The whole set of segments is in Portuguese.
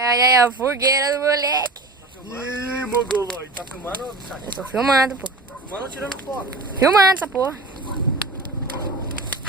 Ai, ai, a fogueira do moleque. Ih, mongoloide. Tá filmando, Bissarra? Eu tô filmando, pô. Filmando ou tirando foto? Filmando essa porra.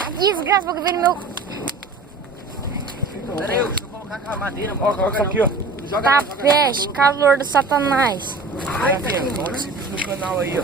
A desgraça, porque veio no meu... Pera aí, deixa eu colocar aquela madeira. Ó, coloca isso aqui, ó. Tá peste, calor do satanás. Ai, filho, bora esse vídeo no canal aí, ó.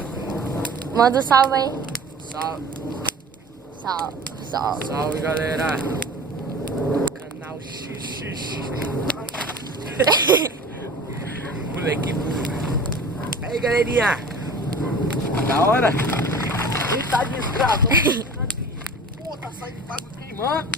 Manda um salve aí. Salve. Salve. Salve, galera. Canal XXX. Moleque burro. Aí, galerinha. Da hora. Eita, desgraça. Pô, tá saindo bagulho queimando.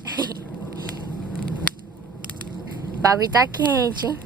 O bagulho tá quente, hein?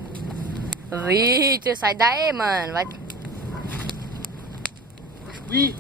Vitor, sai daí, mano. Vai... Ih.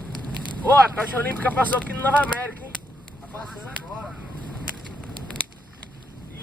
Ó, a taxa olímpica passou aqui no Nova América, hein? Tá passando agora.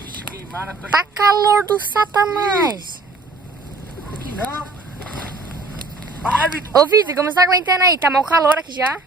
Ixi, queimaram a tocha. Tá calor do satanás. Aqui não. Ai, Vitor. Ô, Vitor, como você tá aguentando aí? Tá mal calor aqui já?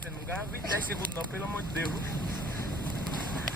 Você não ganha 10 segundos não, pelo amor de Deus.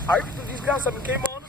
Ai, Vitor, desgraça, me queimando.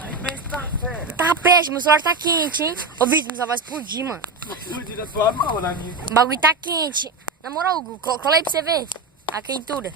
Ai, besta fera. Tá peste, meu celular tá quente, hein? Ô, Vitor, meu celular vai explodir, mano. Explodiu na sua mão, na minha. O bagulho tá quente. Na moral, Hugo, cola aí pra você ver a quentura.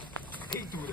Queitura.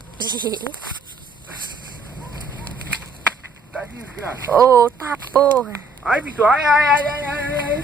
Tá desgraça. Ô, tá porra. Ai, Vitor, ai.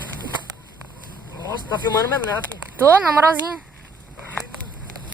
Nossa, tá filmando mesmo, né, filho? Tô, na moralzinha.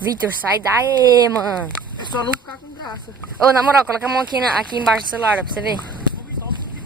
Vitor, sai daí, mano. É só não ficar com graça. Ô, na moral, coloca a mão aqui embaixo do celular, ó, pra você ver.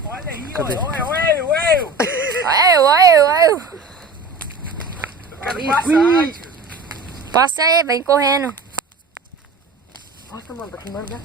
Olha aí, Cadê? olha. Ai. Quero passar. Passa aí, vem correndo. Nossa, mano, tá queimando, né?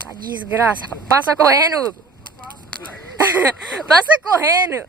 Tá desgraça. Passa correndo, Hugo. Passa correndo.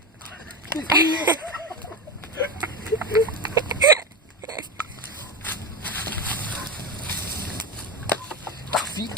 Tá fica.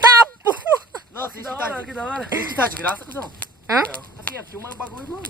Tá porra. Nossa, isso que da hora. Isso tá de graça, cuzão? Hã? Assim, filma o bagulho, mano.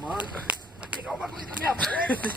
Mano, vai pegar o bagulho da minha frente.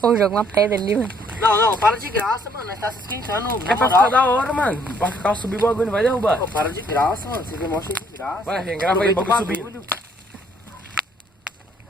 Ô, joga uma pedra ali, mano. Não, para de graça, mano. Nós tá se esquentando. É pra ficar da hora, mano. Pra ficar subir o bagulho, não vai derrubar. Pô, para de graça, mano. Você demonstra de graça. Vai, vem, grava aí o bagulho subindo.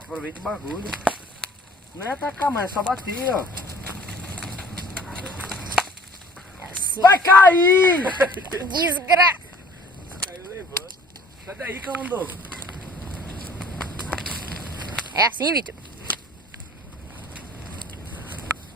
Aproveita o bagulho. Não é atacar, mano. É só bater, ó. Assim. Vai cair! Desgraça. Caiu levando. Sai daí, Camundongo. É assim, Vitor?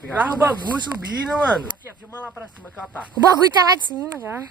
Grava o bagulho subindo, mano. Filma lá pra cima que eu ataco. O bagulho tá lá de cima já.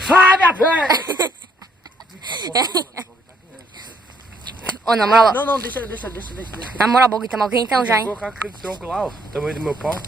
Vai, minha perna! Ô, na moral, Não, deixa. na moral, o bagulho tá mal quentão já, Vou hein? colocar aquele tronco lá, ó. Tamanho do meu pau.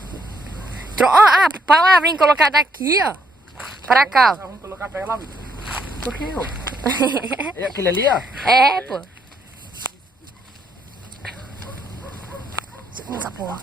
Palavrinha colocar daqui, ó. Pra cá, ó. Vamos colocar pra lá, Vitor. Por que, ó? É aquele ali, ó? É, pô. Essa porra.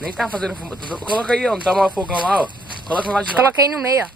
Nem tá fazendo fumaça. Coloca aí, ó. Não tá mal fogão lá, ó. Coloca lá de lá. Coloquei no meio, ó.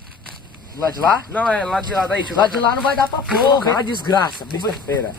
Do lado de lá? Não, é lá de lá daí. Deixa eu Lá de lá não vai dar pra colocar. porra. Desgraça, besta-feira.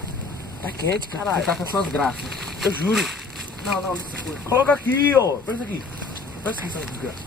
Tá quente, caralho. Você tá com suas graças. Eu juro. Não, deixa eu Coloca aqui, ó. Faz isso aqui. Faz isso aqui, sua desgraça.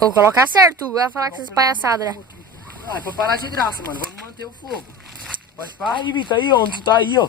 Vou colocar certo, vai falar com essas palhaçadas, né? Ah, é pra parar de graça, mano. Vamos manter o fogo. Pode pá. Aí, Vitor, aí, ó. Onde tu tá aí, ó.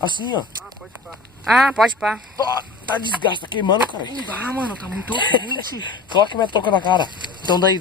Assim, ó. Ah, pode parar. Ah, pode pá. Tá desgraça, tá queimando, cara. Não dá, mano. Tá muito quente. Coloca minha touca na cara. Então daí.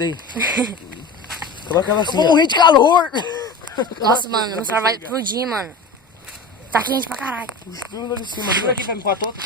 Coloca ela assim, Vou ó. morrer de calor. Nossa, mano, meu celular vai explodir, mano. Tá quente pra caralho. Espirra de cima. Segura aqui pra me pôr a touca.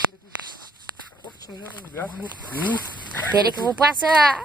Peraí que eu vou passar.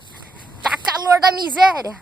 Tá calor da miséria.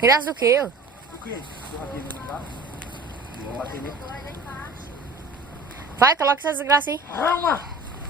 Graças do que? O quê? Vai, coloca essas desgraças aí. Calma.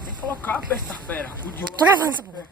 Tem que colocar, besta fera. Tô gravando essa porra.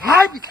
Ai, bicho.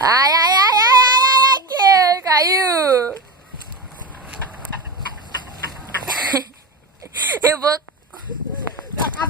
Ai, ai, ai, ai, ai, ai, ai, que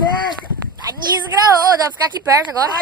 Tá desgraçado. Dá pra ficar aqui perto agora.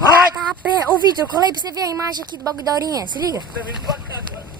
Ai! Tá perto. Ô, Vitor, cola aí pra você ver a imagem aqui do bagulho da horinha. Se liga.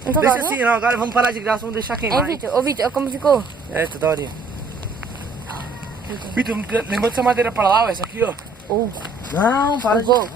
Não tô Deixa da horinha? assim, não. Agora vamos parar de graça, vamos deixar queimar. É, Vitor. Ô, Vitor, como ficou? É, tá da horinha. Vitor, levanta essa madeira pra lá, ó. Essa aqui, ó. Ô, Não, para de... gol.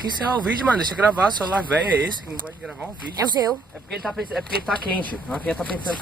Que encerrar o vídeo, mano. Deixa eu gravar. O celular velho é esse que não pode gravar um vídeo. É o seu. É porque ele tá, é porque ele tá quente. A Rafinha tá pensando.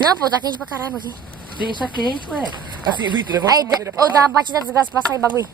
Não, pô, tá quente pra caralho aqui. Deixa quente, ué. Assim, Vitor, levanta Aí, essa madeira pra ô, lá. dá uma batida desgraça pra sair bagulho.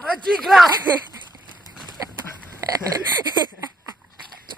Para de graça!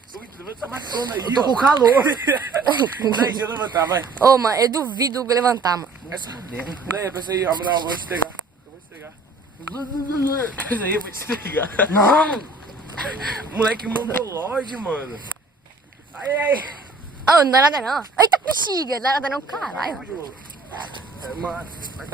Vitor, levanta essa madeira aí, Eu tô ó. com calor. Daí, deixa eu levantar, vai. Ô, mano, eu duvido o levantar, mano. Essa daí, essa aí, ó. Não, eu vou estregar. Eu vou estregar. Essa aí eu vou estregar. Não! Moleque mongolode, mano. Ai, ai. Ô, não dá nada não. Eita, bexiga. Não dá nada não, caralho. Mano,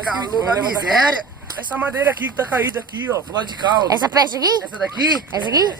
Calor da miséria. essa madeira aqui que tá caída aqui, ó. Pro lado de cá, ó. Essa peste aqui? Essa daqui, Essa aqui?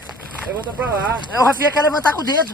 Levanta pra lá. o Rafinha quer levantar com o dedo.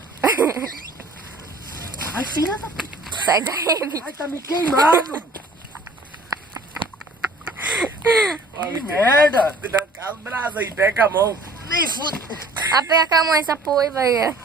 Ai, filha da... Sai daí, Vitor. Ai, tá me queimando. Que merda. Cuidado com as brasas aí, pega a mão. Nem fude. Ah, pega com a mão essa porra aí, vai.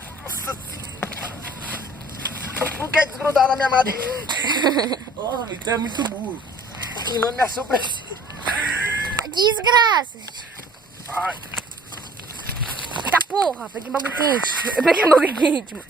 Não quer desgrudar na minha madeira. Nossa, Vitor é muito burro. Queimando minha sobrancelha. Desgraça. Ai, Eita porra, peguei um bagulho quente. Eu peguei um bagulho quente, mano.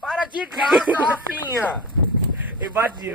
Para de graça, Rafinha. eu bati.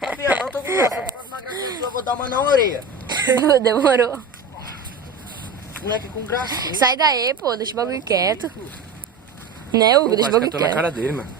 Rafinha, não tô com graça. Se fosse uma graça, eu vou dar uma na orelha. Demorou. Moleque com gracinha. Sai daí, pô. Deixa o bagulho quieto. Né, Hugo? Deixa o bagulho eu tô na quieto. cara dele, mano.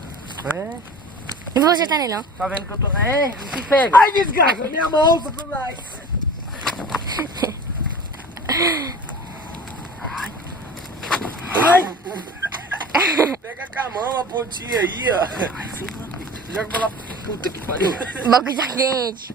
É, Não vou acertar nele, não. tá vendo que eu tô... É, não se pega. Ai, desgraça, minha mão, Satanás. Ai. Pega com a mão, a pontinha aí, ó. Joga pra lá. Puta que pariu. O bagulho tá quente.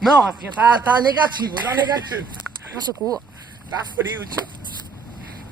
Não, Rafinha, tá negativo, tá negativo. Nossa, o cu. Tá frio, tio.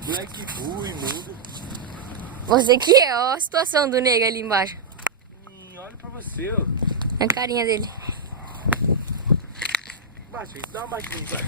Moleque burro e mudo. Você que é, ó a situação do nego ali embaixo. Olha pra você, ó. A carinha dele. Baixa isso, dá uma batidinha, vai.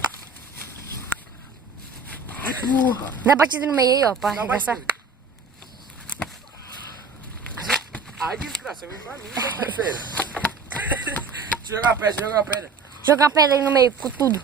Dá batida no meio aí, ó, pra Dá arregaçar. batida. Ai, desgraça, vem pra mim, tá feira. Deixa eu jogar uma pedra, Jogar uma pedra aí no meio, com tudo.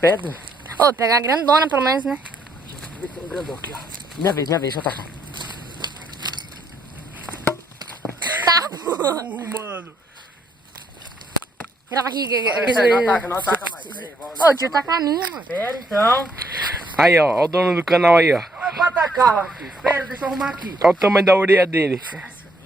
Pedra? Ô, pegar a grandona pelo menos, né? Vê se tem um grandão aqui, ó. Minha vez, deixa eu tacar. Tá, pô. mano. Grava aqui. Não ataca mais. Pera aí, vamos. Ô, deixa eu tacar a minha, mano. Espera então. Aí, ó o dono do canal aí, ó. Não é pra atacar, Rafinha. Espera, deixa eu arrumar aqui. Olha o tamanho da orelha dele.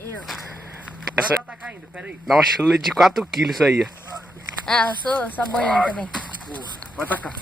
Não Essa- é pra atacar ainda, pera aí. Dá uma chuleta de 4 quilos isso aí, ó. Ah, eu sou boinha também. Vai atacar.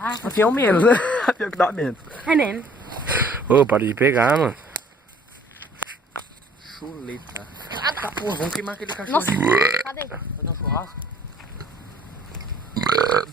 Ah, Rafinha é o menos, né? Rafinha é o que dá menos. é mesmo. Ô, para de pegar, mano. Chuleta. Ah, tá. Pô, vamos queimar aquele cachorro. Nossa, cadê? Fazer um churrasco.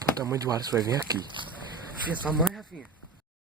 O tamanho do ar, você vai vir aqui. Filha, sua mãe.